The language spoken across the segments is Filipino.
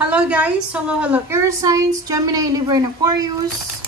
Hello guys! Hello Air Signs, Gemini, Libra, and Aquarius.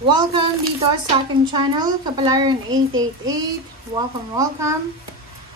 Welcome dito sa aking channel, Kapalaran 888. Welcome.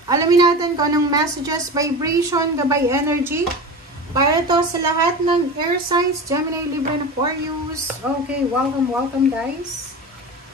Alamin natin kung anong messages, vibration, gabay energy. Para to sa lahat ng Air Signs, Gemini, Libra, and Aquarius. Okay, welcome guys.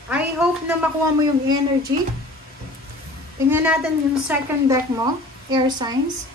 I hope na makuha mo yung energy. Tingnan natin yung second deck mo, Air Signs.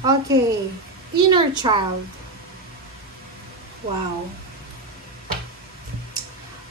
Okay, inner child. Wow.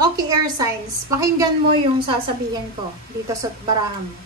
Okay, Air Signs, pakinggan mo yung sasabihin ko dito sa barahan mo.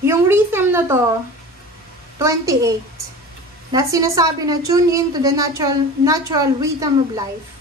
Yung rhythm na to, 28, na sinasabi na tune in to the natural rhythm of life.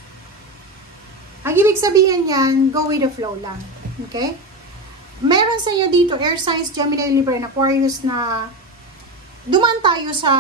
Ang ibig sabihin yan, go with the flow lang. Okay? Meron sa inyo dito, Air Signs, Gemini, Libra, and Aquarius na dumaan tayo sa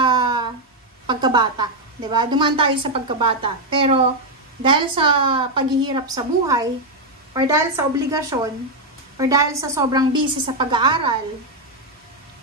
pagkabata, 'di ba? Dumaan tayo sa pagkabata. Pero dahil sa paghihirap sa buhay, or dahil sa obligasyon, or dahil sa sobrang busy sa pag-aaral,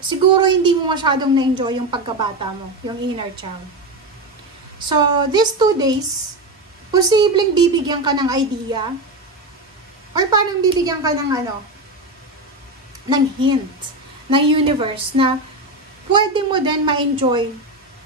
siguro hindi mo masyadong na-enjoy yung pagkabata mo, yung inner child. So, these 2 days, posibleng bibigyan ka ng idea, or parang bibigyan ka ng ng hint ng universe na pwede mo din ma-enjoy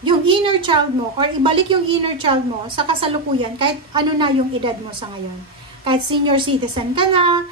yung inner child mo or ibalik yung inner child mo sa kasalukuyan kahit ano na yung edad mo sa ngayon. Kahit senior citizen ka na,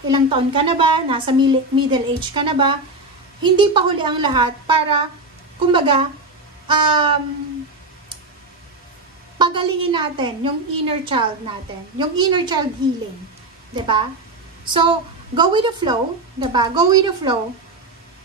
ilang taon ka na ba, nasa middle age ka na ba, hindi pa huli ang lahat para, kumbaga, pagalingin natin yung inner child natin, yung inner child healing. 'Di ba? So, go with the flow, 'di ba? Go with the flow.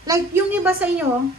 Like, yung iba sa inyo,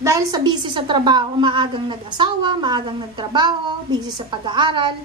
dahil sa busy sa trabaho, maagang nag-asawa, maagang nagtrabaho, busy sa pag-aaral,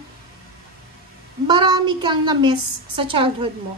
marami kang na-miss sa childhood mo.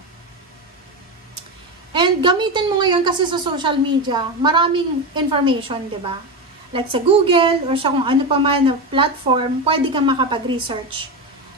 And gamitin mo ngayon kasi sa social media, maraming information, di ba? Like sa Google or sa kung ano pa man na platform, pwede kang makapag-research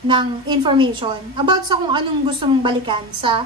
ng information about sa kung anong gusto mong balikan sa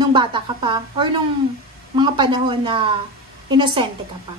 nung bata ka pa or nung mga panahon na inosente ka pa.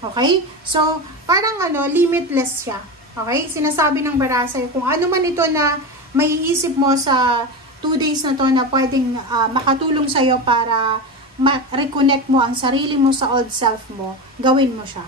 Okay? So, parang limitless siya. Okay? Sinasabi ng barasa kung ano man ito na maiisip mo sa 2 days na to na pwedeng makatulong sa'yo para ma-reconnect mo ang sarili mo sa old self mo, gawin mo siya.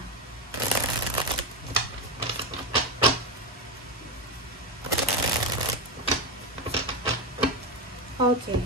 Okay.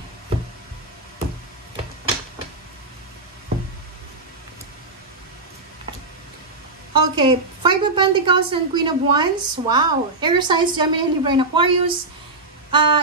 Okay, 5 of Pentacles and Queen of Wands. Wow! Air Signs, Gemini, Libra, and Aquarius.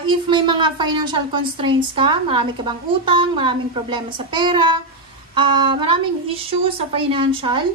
If may mga financial constraints ka, marami ka bang utang, maraming problema sa pera, maraming issue sa financial,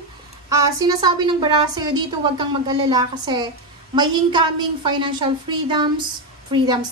sinasabi ng bara sa'yo dito, huwag kang mag-alala kasi may incoming financial freedoms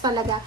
talaga.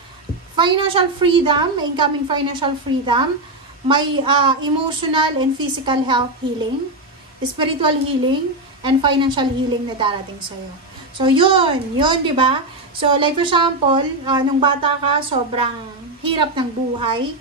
Financial freedom, may incoming financial freedom, may emotional and physical health healing, spiritual healing, and financial healing na darating sa'yo. So, yun, di ba? So, like for example, nung bata ka, sobrang hirap ng buhay.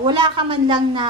Wala ka man lang na,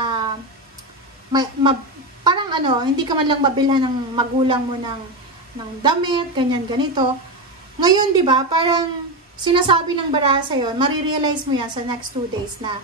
parang hindi ka man lang mabilhan ng magulang mo ng damit, ganito. Ngayon, di ba, parang sinasabi ng bara sa'yo, marirealize mo yan sa next 2 days na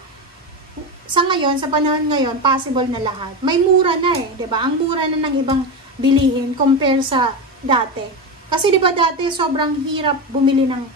sa ngayon, sa panahon ngayon, possible na lahat. May mura na diba? Ang mura na ng ibang bilihin compare sa dati. Kasi diba dati, sobrang hirap bumili ng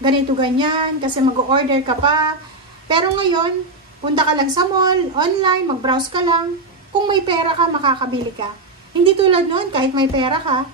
ganito ganyan kasi mag-order ka pa. Pero ngayon, punta ka lang sa mall, online, mag-browse ka lang. Kung may pera ka, makakabili ka. Hindi tulad noon, kahit may pera ka,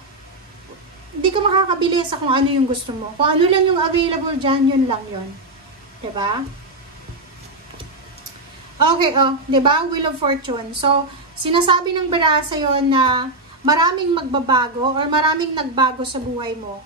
hindi ka makakabili sa kung ano yung gusto mo. Kung ano lang yung available dyan, yun lang yun. Diba? Okay, 'di ba? Wheel of Fortune. So, sinasabi ng bara sa'yo na maraming magbabago or maraming nagbago sa buhay mo.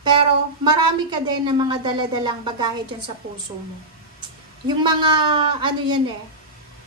Pero marami ka din ng mga dala-dalang bagahe dyan sa puso mo. Yung mga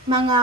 mga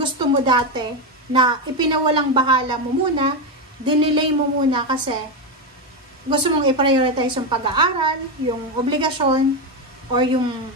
gusto mo dati na ipinawalang bahala mo muna, dinelay mo muna kasi gusto mong i-prioritize yung pag-aaral, yung obligasyon, or yung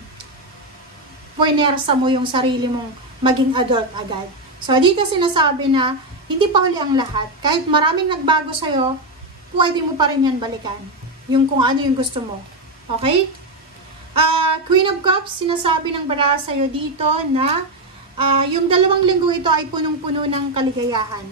puwersa mo yung sarili mong maging adult agad. So, dito sinasabi na hindi pa huli ang lahat. Kahit maraming nagbago sa'yo, pwede mo pa rin yan balikan. Yung kung ano yung gusto mo. Okay? Queen of Cups, sinasabi ng baraha sa'yo dito na yung 2 linggo ito ay punong-puno ng kaligayahan.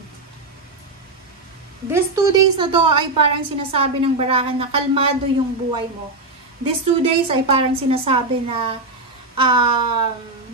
These 2 days na to ay parang sinasabi ng baraha na kalmado yung buhay mo. These 2 days ay parang sinasabi na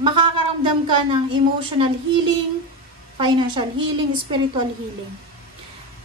makakaramdam ka ng emotional healing, financial healing, spiritual healing.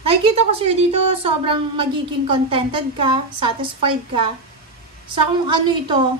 Nakikita ko sa'yo dito, sobrang magiging contented ka, satisfied ka sa kung ano ito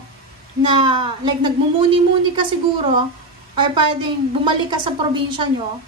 na like nagmumuni-muni ka siguro or pwedeng bumalik ka sa probinsya nyo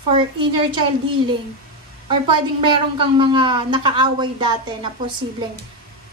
for inner child healing or pwedeng meron kang mga nakaaway dati na posibleng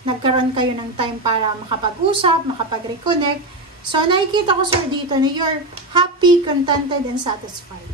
nagkaroon kayo ng time para makapag-usap, makapag-reconnect. So, nakikita ko sir dito na you're happy, contented, and satisfied.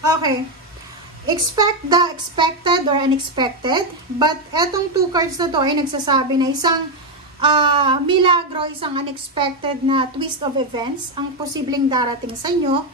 Okay. Expect the expected or unexpected. But etong 2 cards na to ay nagsasabi na isang milagro, isang unexpected na twist of events ang posibleng darating sa inyo.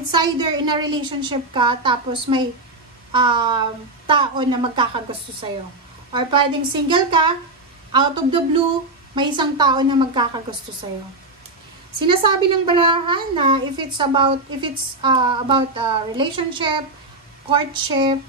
It's either in a relationship ka, tapos may tao na magkakagusto sa'yo. Or pwedeng single ka, out of the blue, may isang tao na magkakagusto sa'yo. Sinasabi ng barahan na if it's about relationship, courtship,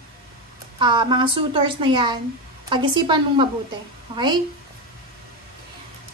mga suitors na yan, pag-isipan mong mabuti. Okay?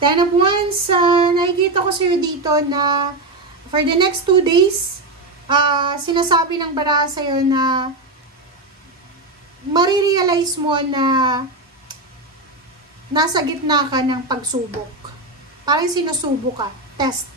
10 of Wands, nakikita ko sa'yo dito na for the next 2 days, sinasabi ng baraha sa'yo na marirealize mo na nasa gitna ka ng pagsubok. Parang sinusubok ka. Test.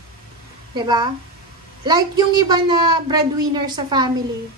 Diba? Like yung iba na breadwinner sa family,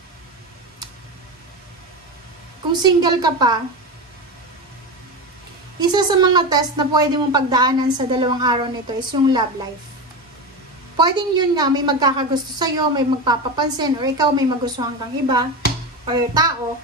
kung single ka pa, isa sa mga test na pwede mong pagdaanan sa 2 araw nito is yung love life. Pwedeng yun nga, may magkakagusto sa'yo, may magpapapansin, or ikaw may magustuhan kang iba, or tao.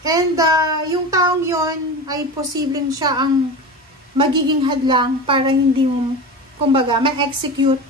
And yung taong yun ay posibleng siya ang magiging hadlang para hindi mo, kumbaga, ma-execute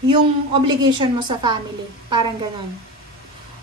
yung obligation mo sa family. Parang ganon.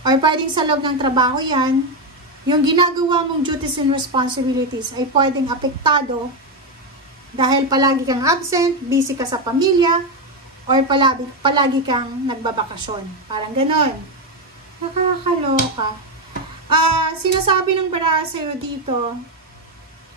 Or pwedeng sa loob ng trabaho yan, yung ginagawa mong duties and responsibilities ay pwedeng apektado dahil palagi kang absent, busy ka sa pamilya, or palagi kang nagbabakasyon. Parang ganon. Nakakaloka. Sinasabi ng baraha sa'yo dito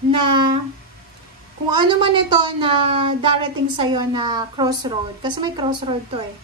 na kung ano man ito na darating sa'yo na crossroad, kasi may crossroad to eh,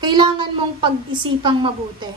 kailangan mong pag-isipang mabuti.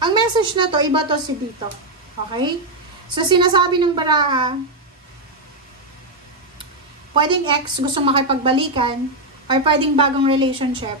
Ang message na to, iba to si dito. Okay? So, sinasabi ng baraha, pwedeng ex, gusto makipagbalikan, or pwedeng bagong relationship,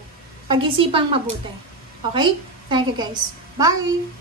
pag-isipang mabuti. Okay? Thank you guys. Bye!